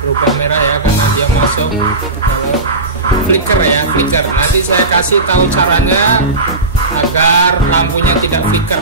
berubah merah ya, karena dia masuk kalau flicker ya, flicker. Nanti saya kasih tahu caranya agar lampunya tidak flicker.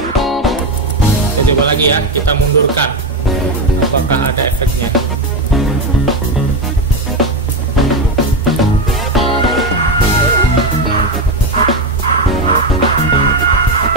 Kita coba lagi ya, kita mundurkan, apakah ada efeknya.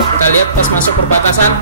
Kita lihat pas masuk perbatasan.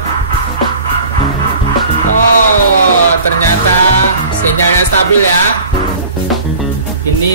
Oh, ternyata sinyalnya stabil ya. Ini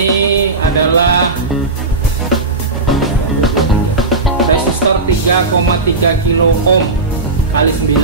adalah resistor 3,3 kilo ohm kali 9.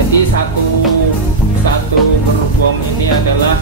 Jadi satu gerbong ini adalah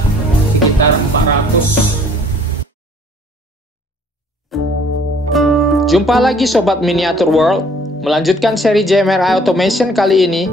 sekitar 400. Jumpa lagi Sobat Miniatur World. Melanjutkan seri JMRI Automation kali ini,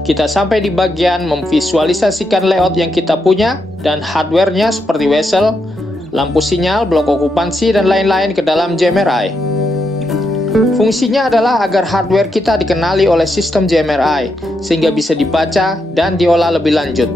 kita sampai di bagian memvisualisasikan layout yang kita punya dan hardware-nya seperti wesel, lampu sinyal, blok okupansi, dan lain-lain ke dalam JMRI. Fungsinya adalah agar hardware kita dikenali oleh sistem JMRI, sehingga bisa dibaca dan diolah lebih lanjut.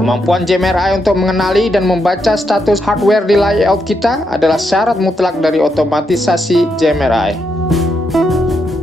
Kemampuan JMRI untuk mengenali dan membaca status hardware di layout kita adalah syarat mutlak dari otomatisasi JMRI.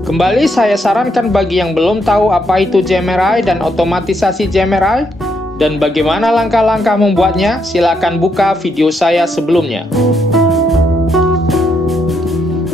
Kembali saya sarankan bagi yang belum tahu apa itu JMRI dan otomatisasi JMRI dan bagaimana langkah-langkah membuatnya, silakan buka video saya sebelumnya.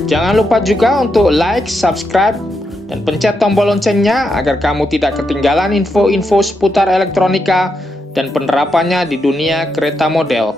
Jangan lupa juga untuk like, subscribe, dan pencet tombol loncengnya agar kamu tidak ketinggalan info-info seputar elektronika dan penerapannya di dunia kereta model.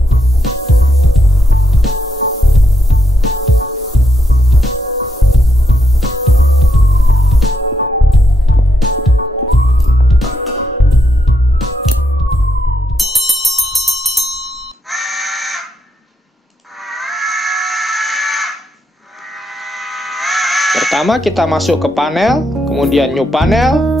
Pertama kita masuk ke panel, kemudian new panel,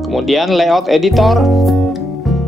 kemudian layout editor.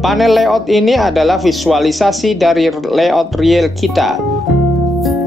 Panel layout ini adalah visualisasi dari layout real kita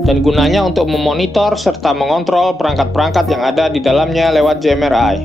dan gunanya untuk memonitor serta mengontrol perangkat-perangkat yang ada di dalamnya lewat JMRI.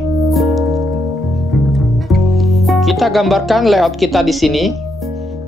Kita gambarkan layout kita di sini,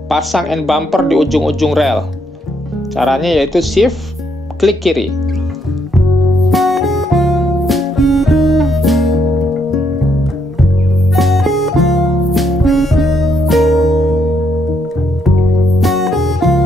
pasang end bumper di ujung-ujung rel. Caranya yaitu shift, klik kiri.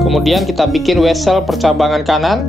Kemudian kita bikin wesel percabangan kanan.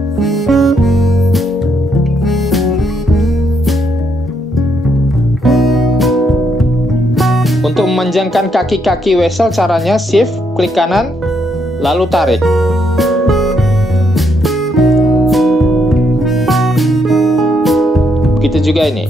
Untuk memanjangkan kaki-kaki wesel caranya shift, klik kanan, lalu tarik. Begitu juga ini.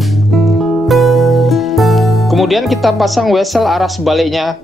Kemudian kita pasang wesel arah sebaliknya.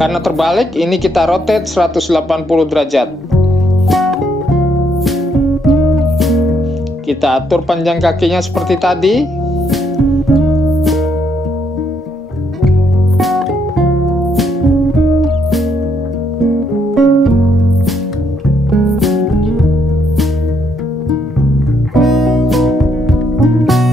Karena terbalik, ini kita rotate 180 derajat. Kita atur panjang kakinya seperti tadi.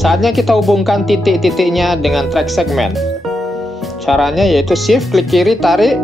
Saatnya kita hubungkan titik-titiknya dengan track segmen. Caranya yaitu shift, klik kiri, tarik.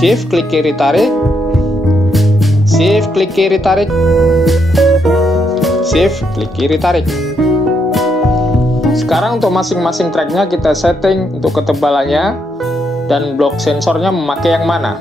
Shift, klik kiri, tarik. Shift, klik kiri, tarik. Shift, klik kiri, tarik. Sekarang untuk masing-masing tracknya kita setting untuk ketebalannya dan blok sensornya memakai yang mana.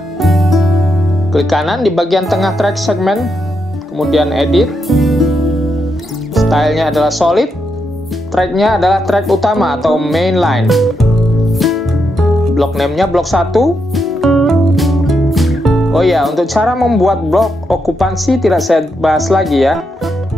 Klik kanan di bagian tengah track segmen, kemudian edit. Stylenya adalah solid, tracknya adalah track utama atau main line. Blok name-nya blok 1. Oh ya, untuk cara membuat blok okupansi tidak saya bahas lagi ya.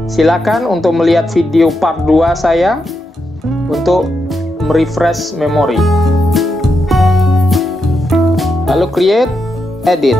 Silakan untuk melihat video part 2 saya untuk merefresh memori. Lalu create, edit.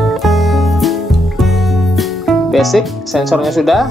Basic, sensornya sudah.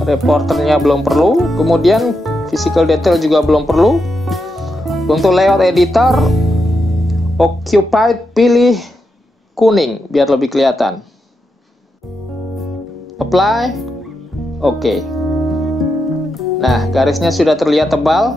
Reporternya belum perlu. Kemudian physical detail juga belum perlu. Untuk layout editor, occupied pilih kuning biar lebih kelihatan. Apply, oke. Nah, garisnya sudah terlihat tebal.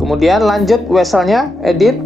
Kemudian lanjut vesselnya, edit.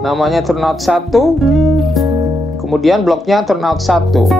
Namanya turnout 1. Kemudian bloknya turnout 1.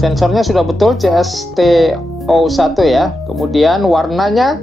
Sensornya sudah betul CSTO1 ya. Kemudian warnanya,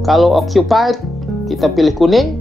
kalau occupied kita pilih kuning.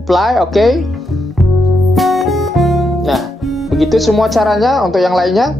Apply, oke. Nah, begitu semua caranya. Untuk yang lainnya,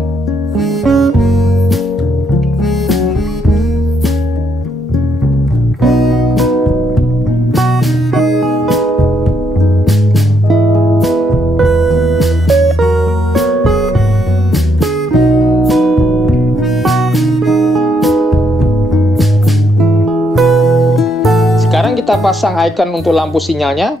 kita pasang icon untuk lampu sinyalnya.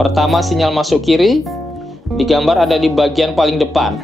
Pertama, sinyal masuk kiri, digambar ada di bagian paling depan.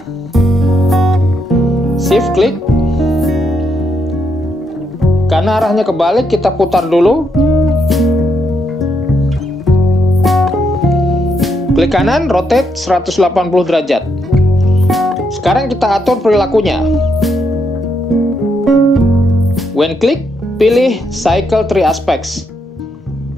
Shift klik. Karena arahnya kebalik, kita putar dulu. Klik kanan, rotate 180 derajat. Sekarang kita atur perilakunya. When click, pilih cycle 3 aspects.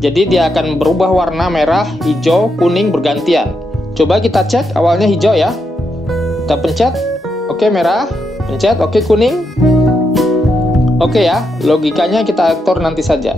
Jadi dia akan berubah warna merah, hijau, kuning bergantian. Coba kita cek, awalnya hijau ya. Kita pencet, oke merah, pencet, oke kuning. Oke ya, logikanya kita atur nanti saja.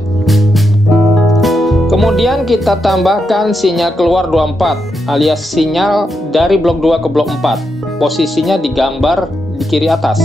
Kemudian kita tambahkan sinyal keluar 24, alias sinyal dari blok 2 ke blok 4. Posisinya digambar di kiri atas.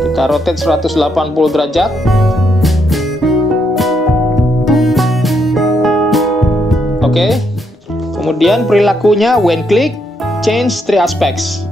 Kita rotate 180 derajat. Oke. Kemudian perilakunya when click, change 3 aspects.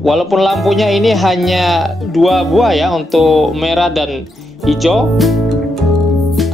Walaupun lampunya ini hanya 2 buah ya, untuk merah dan hijau,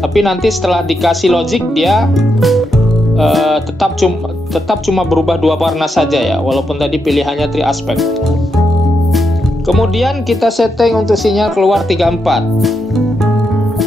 tapi nanti setelah dikasih logic dia tetap cuma berubah 2 warna saja ya, walaupun tadi pilihannya 3 aspek. Kemudian kita setting untuk sinyal keluar 34.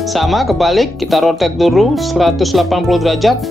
Sama kebalik, kita rotate dulu 180 derajat.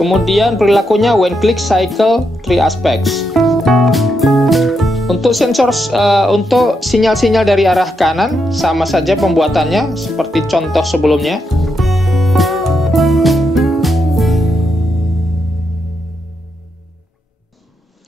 Kemudian perilakunya when click cycle 3 aspects. Untuk sensor untuk sinyal-sinyal dari arah kanan sama saja pembuatannya seperti contoh sebelumnya.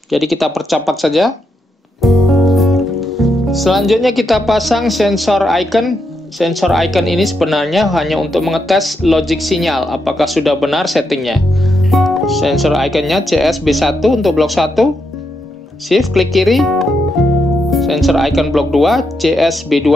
Jadi kita percepat saja. Selanjutnya kita pasang sensor icon. Sensor icon ini sebenarnya hanya untuk mengetes logic sinyal apakah sudah benar settingnya. Sensor iconnya CSB1 untuk blok 1. Shift klik kiri. Sensor icon blok 2 CSB2.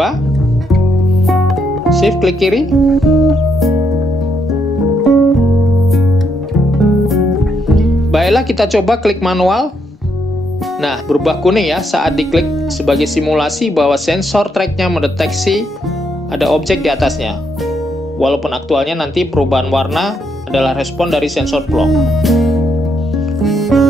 Shift klik kiri. Baiklah, kita coba klik manual. Nah, berubah kuning ya saat diklik sebagai simulasi bahwa sensor tracknya mendeteksi ada objek di atasnya. Walaupun aktualnya nanti perubahan warna adalah respon dari sensor blok.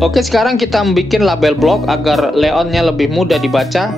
Oke, sekarang kita membuat label blok agar layoutnya lebih mudah dibaca.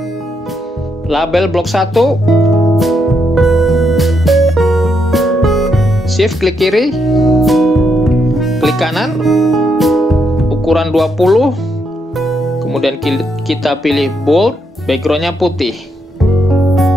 Label blok 1. Shift klik kiri. Klik kanan. Ukuran 20. Kemudian kita pilih bold, backgroundnya putih.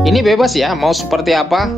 Ini bebas ya, mau seperti apa,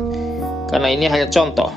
karena ini hanya contoh.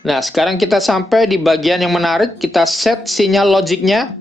Nah, sekarang kita sampai di bagian yang menarik. Kita set sinyal logiknya.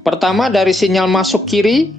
Pertama dari sinyal masuk kiri,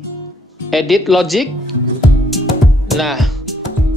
edit logic. Nah,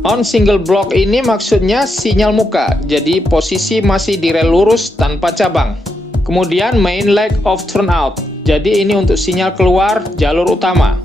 on single block ini maksudnya sinyal muka. Jadi posisi masih di rel lurus tanpa cabang. Kemudian main leg of turnout. Jadi ini untuk sinyal keluar jalur utama.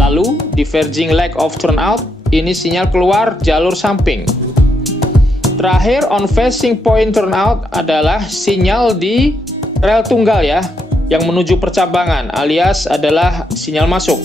Lalu diverging leg of turnout, ini sinyal keluar jalur samping. Terakhir, on facing point turnout adalah sinyal di rel tunggal ya, yang menuju percabangan, alias adalah sinyal masuk.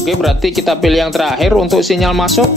Oke, berarti kita pilih yang terakhir untuk sinyal masuk.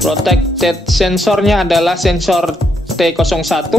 Protected sensornya adalah sensor T01.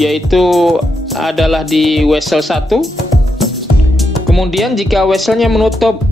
Yaitu adalah di wesel 1. Kemudian jika weselnya menutup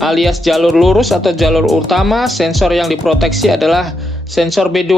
alias jalur lurus atau jalur utama, sensor yang diproteksi adalah sensor B2.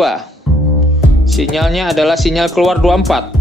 Sinyalnya adalah sinyal keluar 24.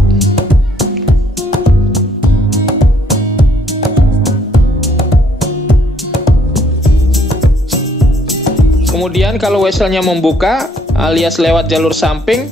Kemudian kalau weselnya membuka alias lewat jalur samping,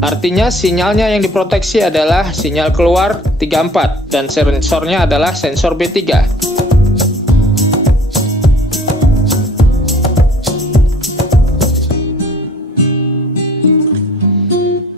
artinya sinyalnya yang diproteksi adalah sinyal keluar 34 dan sensornya adalah sensor B3.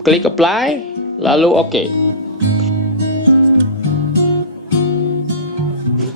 Klik apply, lalu OK.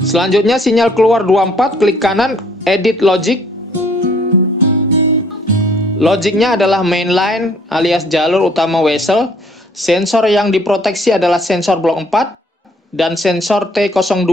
Selanjutnya sinyal keluar 24, klik kanan, edit logic. Logiknya adalah mainline alias jalur utama wesel. Sensor yang diproteksi adalah sensor blok 4 dan sensor T02.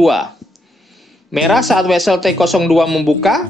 Merah saat wesel T02 membuka.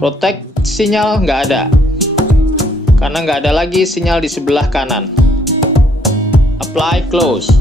Protect sinyal nggak ada, karena nggak ada lagi sinyal di sebelah kanan. Apply, close.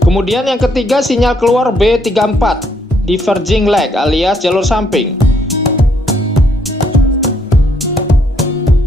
Kemudian yang ketiga, sinyal keluar B34, diverging leg alias jalur samping.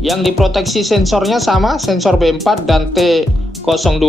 Yang diproteksi sensornya sama, sensor B4 dan T02.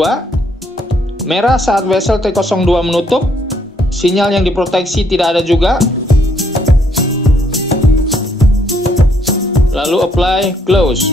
Merah saat wesel T02 menutup. Sinyal yang diproteksi tidak ada juga. Lalu apply, close.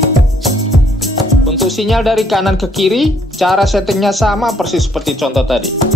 Untuk sinyal dari kanan ke kiri, cara settingnya sama persis seperti contoh tadi.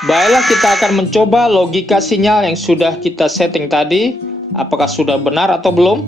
Baiklah, kita akan mencoba logika sinyal yang sudah kita setting tadi. Apakah sudah benar atau belum?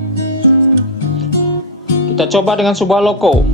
Kita coba dengan sebuah logo.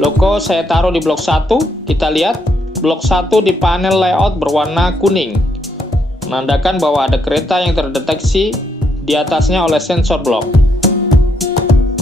Logo saya taruh di blok 1. Kita lihat blok 1 di panel layout berwarna kuning, menandakan bahwa ada kereta yang terdeteksi di atasnya oleh sensor blok.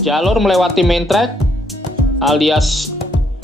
Jalur melewati main track alias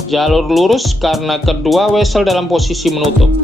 jalur lurus karena kedua wesel dalam posisi menutup.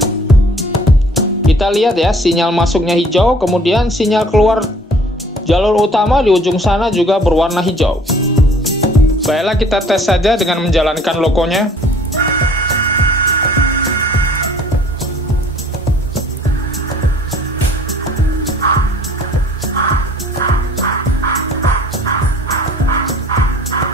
Kita lihat ya, sinyal masuknya hijau, kemudian sinyal keluar jalur utama di ujung sana juga berwarna hijau. Baiklah, kita tes saja dengan menjalankan logonya.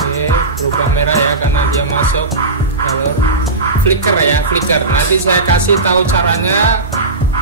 Oke, berubah merah ya karena dia masuk jalur flicker ya, flicker. Nanti saya kasih tahu caranya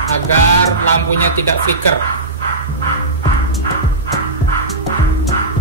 agar lampunya tidak flicker.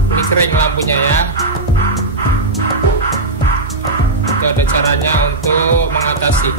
Flickering lampunya ya. Itu ada caranya untuk mengatasi.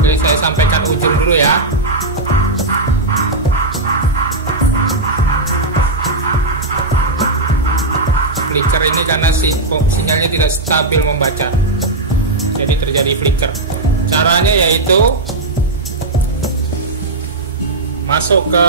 Oke, saya sampaikan ujung dulu ya. Flicker ini karena sinyalnya tidak stabil membaca, jadi terjadi flicker. Caranya yaitu masuk ke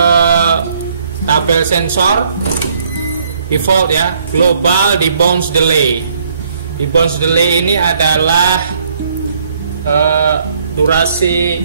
tabel sensor default ya, global debounce delay. Debounce delay ini adalah durasi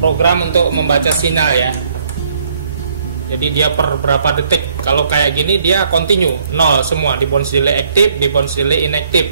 program untuk membaca sinyal ya. Jadi dia per berapa detik. Kalau kayak gini dia continue 0 semua, di bounce delay aktif, di bounce delay inaktif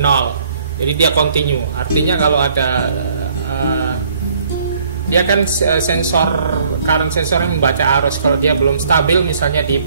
0. Jadi dia continue. Artinya kalau ada dia kan sensor current sensor yang membaca arus. Kalau dia belum stabil misalnya di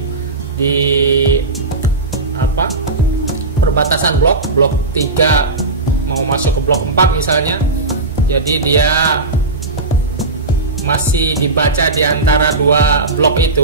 perbatasan blok 3 mau masuk ke blok 4 misalnya, jadi dia masih dibaca di antara dua blok itu.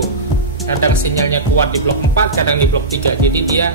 Kadang sinyalnya kuat di blok 4, kadang di blok 3. Jadi dia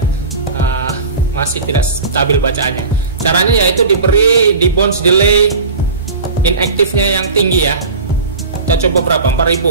masih tidak stabil bacaannya. Caranya yaitu diberi di bounce delay inaktifnya yang tinggi ya. Kita coba berapa? 4000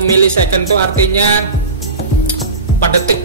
milisecond itu artinya 4 detik.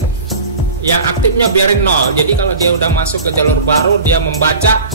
Yang aktifnya biarin 0. Jadi kalau dia udah masuk ke jalur baru, dia membaca.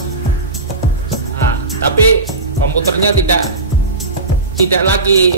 Tapi komputernya tidak lagi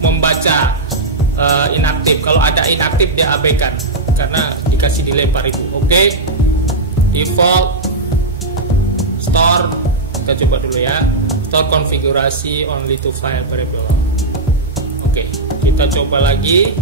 membaca inaktif. Kalau ada inaktif dia abaikan karena dikasih delay 4000. Oke. Default store, kita coba dulu ya. Store konfigurasi only to file variable. Oke, kita coba lagi.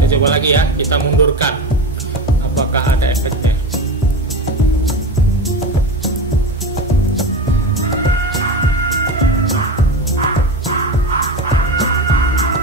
Kita coba lagi ya, kita mundurkan. Apakah ada efeknya?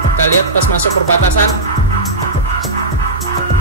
Kita lihat pas masuk perbatasan.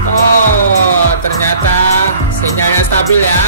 Oh, ternyata sinyalnya stabil ya.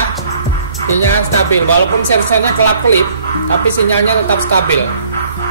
Sinyalnya stabil, walaupun sensornya kelap-kelip, tapi sinyalnya tetap stabil.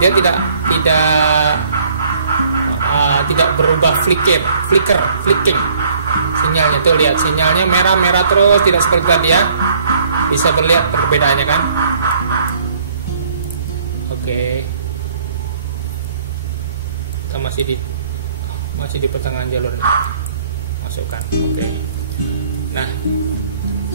Dia tidak berubah flicker. Sinyalnya tuh lihat, sinyalnya merah terus, tidak seperti tadi ya. Bisa terlihat perbedaannya kan? Oke. Kita masih di pertengahan jalur. Masukkan. Oke. Nah,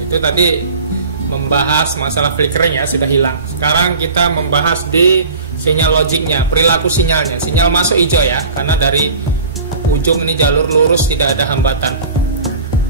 itu tadi membahas masalah flickering ya, sudah hilang. Sekarang kita membahas di sinyal logiknya, perilaku sinyalnya. Sinyal masuk hijau ya, karena dari ujung ini jalur lurus, tidak ada hambatan.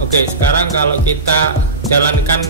Oke, sekarang kalau kita jalankan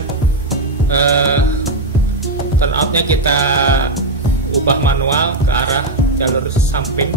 turn out-nya, kita ubah manual ke arah jalur samping,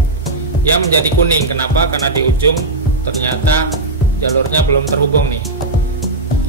dia menjadi kuning. Kenapa? Karena di ujung ternyata jalurnya belum terhubung nih.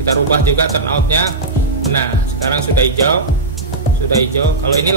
Kita rubah juga turn out-nya. Nah, sekarang sudah hijau. Kalau ini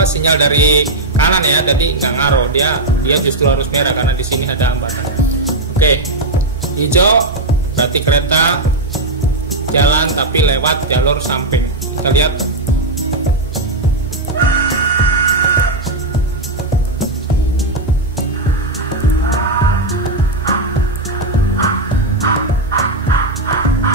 sinyal dari kanan ya, jadi nggak ngaruh, dia justru harus merah karena di sini ada hambatan. Oke, hijau berarti kereta jalan tapi lewat jalur samping. Kita lihat.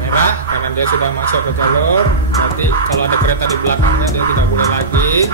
Merah karena dia sudah masuk ke jalur. Berarti kalau ada kereta di belakangnya dia tidak boleh lagi.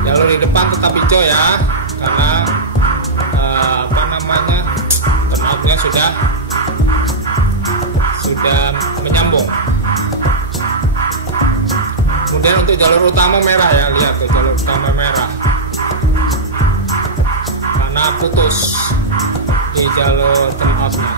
Jalur di depan tetap hijau ya, karena turn out-nya sudah menyambung. Kemudian untuk jalur utama merah ya, lihat tuh jalur utama merah karena putus di jalur turn out-nya.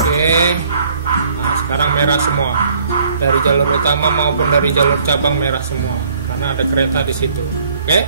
Oke. Nah, sekarang merah semua. Dari jalur utama maupun dari jalur cabang merah semua karena ada kereta di situ. Oke.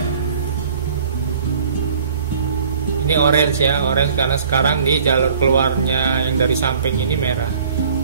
Ini orange ya, orange karena sekarang di jalur keluarnya yang dari samping ini merah.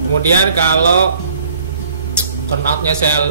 Kemudian kalau turn out-nya saya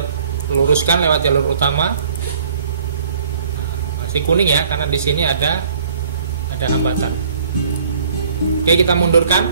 luruskan lewat jalur utama, masih kuning ya karena di sini ada hambatan. Oke, kita mundurkan.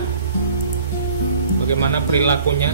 Bagaimana perilakunya?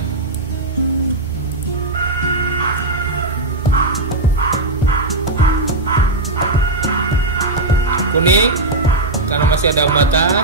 Kuning karena masih ada hambatan.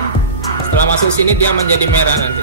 Setelah masuk sini dia menjadi merah nanti.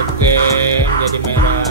Oke, menjadi merah.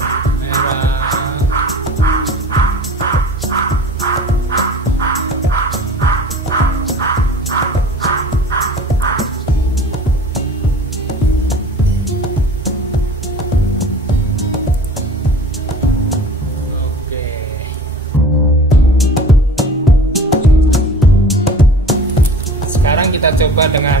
coba dengan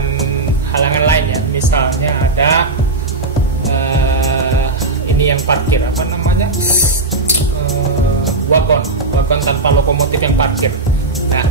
halangan lain ya. Misalnya ada ini yang parkir, apa namanya, wagon tanpa lokomotif yang parkir. Nah,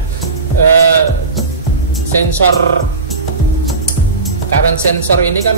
current sensor ini kan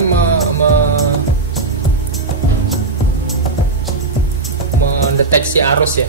mendeteksi arus ya,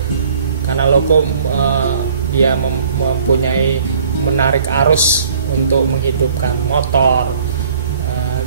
karena loko dia mempunyai menarik arus untuk menghidupkan motor,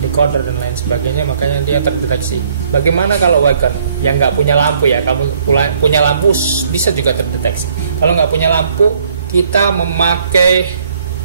decoder dan lain sebagainya, makanya dia terdeteksi. Bagaimana kalau wagon yang nggak punya lampu ya? Kamu punya lampu bisa juga terdeteksi. Kalau nggak punya lampu, kita memakai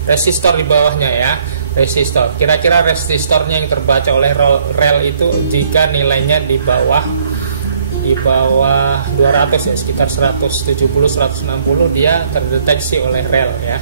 resistor di bawahnya ya. Resistor, kira-kira resistornya yang terbaca oleh rel itu jika nilainya di bawah 200 ya, sekitar 170-160, dia terdeteksi oleh rel ya.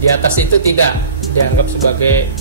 Di atas itu tidak dianggap sebagai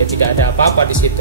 ya tidak ada apa-apa di situ.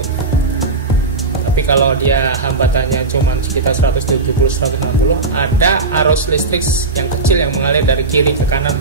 Tapi kalau dia hambatannya cuma sekitar 170-160, ada arus listrik yang kecil yang mengalir dari kiri ke kanan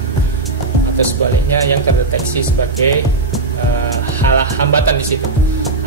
atau sebaliknya yang terdeteksi sebagai hambatan di situ,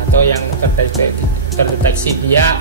atau yang terdeteksi dia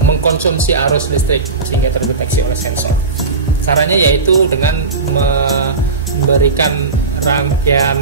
mengkonsumsi arus listrik sehingga terdeteksi oleh sensor. Caranya yaitu dengan memberikan rangkaian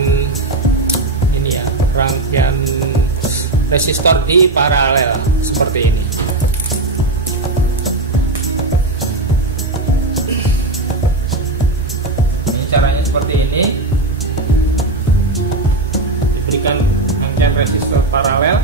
resistor di paralel seperti ini. Ini caranya seperti ini. Diberikan rangkaian resistor paralel,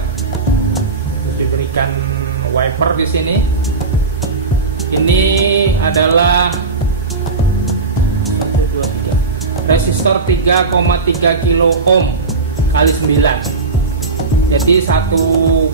terus diberikan wiper di sini. Ini adalah resistor 3,3 kilo ohm kali 9. Jadi satu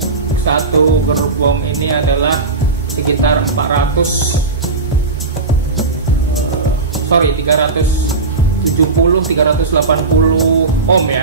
gerbong ini adalah sekitar 380 ohm ya.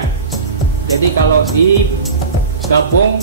Jadi kalau digabung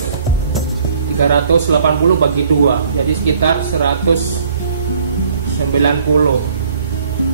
380 bagi 2, jadi sekitar 190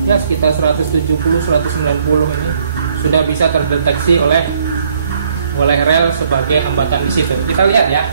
ya, sekitar 170-190 ini sudah bisa terdeteksi oleh rel sebagai hambatan di situ. Kita lihat ya,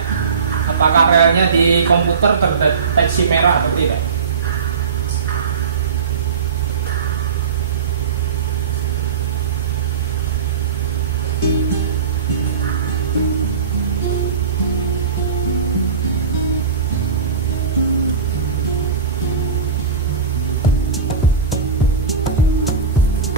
apakah relnya di komputer terdeteksi merah atau tidak.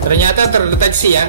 Ternyata terdeteksi ya,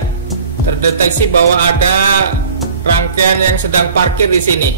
terdeteksi bahwa ada rangkaian yang sedang parkir di sini.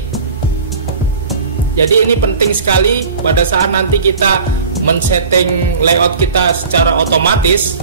Jadi ini penting sekali pada saat nanti kita men-setting layout kita secara otomatis,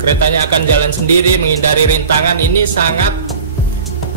keretanya akan jalan sendiri menghindari rintangan. Ini sangat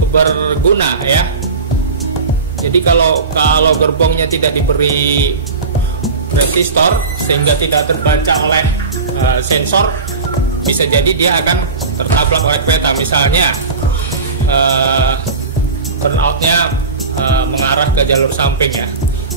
berguna ya. Jadi kalau gerbongnya tidak diberi resistor sehingga tidak terbaca oleh sensor, bisa jadi dia akan tertabrak oleh kereta. Misalnya burnoutnya mengarah ke jalur samping ya,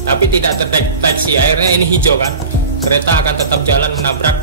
tapi tidak terdeteksi, akhirnya ini hijau kan, kereta akan tetap jalan menabrak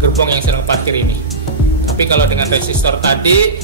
gerbong yang sedang parkir ini. Tapi kalau dengan resistor tadi,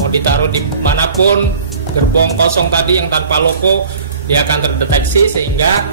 mau ditaruh di manapun, gerbong kosong tadi yang tanpa loko, dia akan terdeteksi sehingga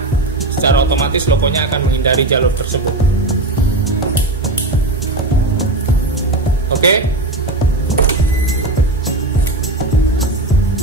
secara otomatis lokonya akan menghindari jalur tersebut. Oke.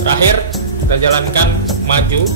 Terakhir kita jalankan maju.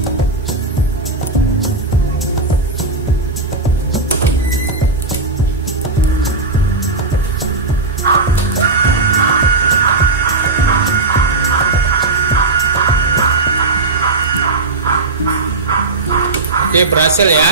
Oke, berhasil ya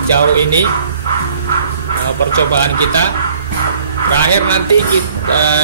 sejauh ini percobaan kita. Terakhir nanti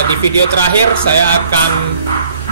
di video terakhir saya akan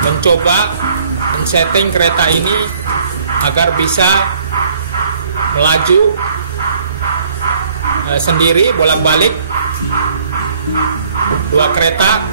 mencoba men-setting kereta ini agar bisa melaju sendiri bolak-balik dua kereta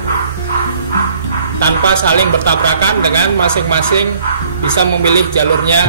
tanpa saling bertabrakan, dengan masing-masing bisa memilih jalurnya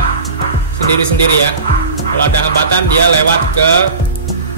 sendiri-sendiri ya. Kalau ada hambatan dia lewat ke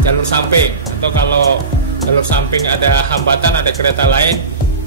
jalur samping, atau kalau jalur samping ada hambatan, ada kereta lain,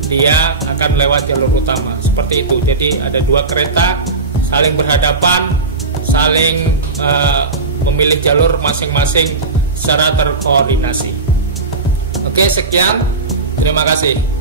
dia akan lewat jalur utama. Seperti itu. Jadi ada dua kereta saling berhadapan, saling memilih jalur masing-masing secara terkoordinasi. Oke, sekian. Terima kasih.